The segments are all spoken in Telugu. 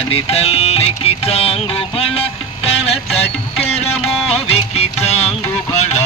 చక్కని తల్లికి చాంగుబళ తన చక్కెర మోవికి చాంగుబళ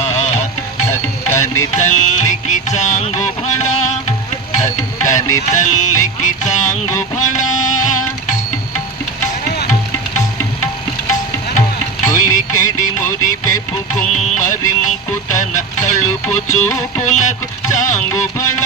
చక్కని తల్లికి చాంగుబళ చక్కని తల్లికి చాంగుబళ కులికెడి మురిపెపు కుమ్మరింపు తన తలుపు చూపులకు చాంగుబళ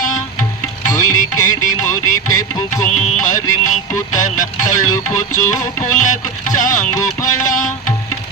కులికెడి మురిపెపు కుమ్మరింపు తన తలుపు చూపులకు చాంగుబళ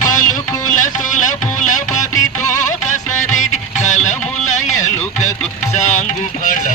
పలుకుల సొలపుల పతితో దసరెడి కలముల ఎలుకకు చాంగుబళ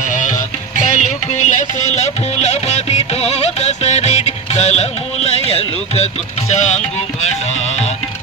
పలుకుల సొలపుల పతితో దసరెడి కలముల ఎలుకకు చాంగుబళ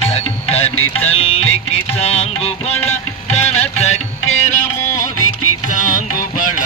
చక్కని తల్లికి చాంగుబళ తన చక్కెర మోవికి చాంగుబళ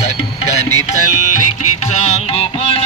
చక్కని తల్లికి చాంగుబళ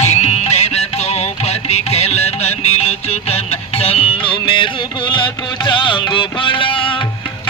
కిన్నెరతో పతికెలన నిలుచుతన చన్ను మెరుగులకు చాంగుబళ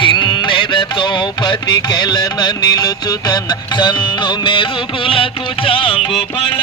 కిన్నెరతో పతికెలన నిలుచుతన చన్ను మెరుగులకు చాంగుబళ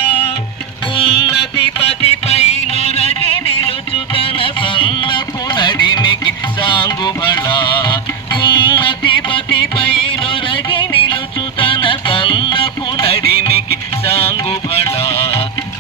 ఉన్నతి పతిపై నొరగి నిలుచుతన సన్నపు నడిమికి చాంగుబళ ఉన్నతి పతిపై నొరగి నిలుచుతన సన్నపు నడిమికి చాంగుబళ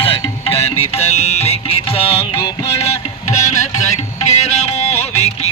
చక్కని తల్లికి చాంగుబళ తన చక్కెర మోవికి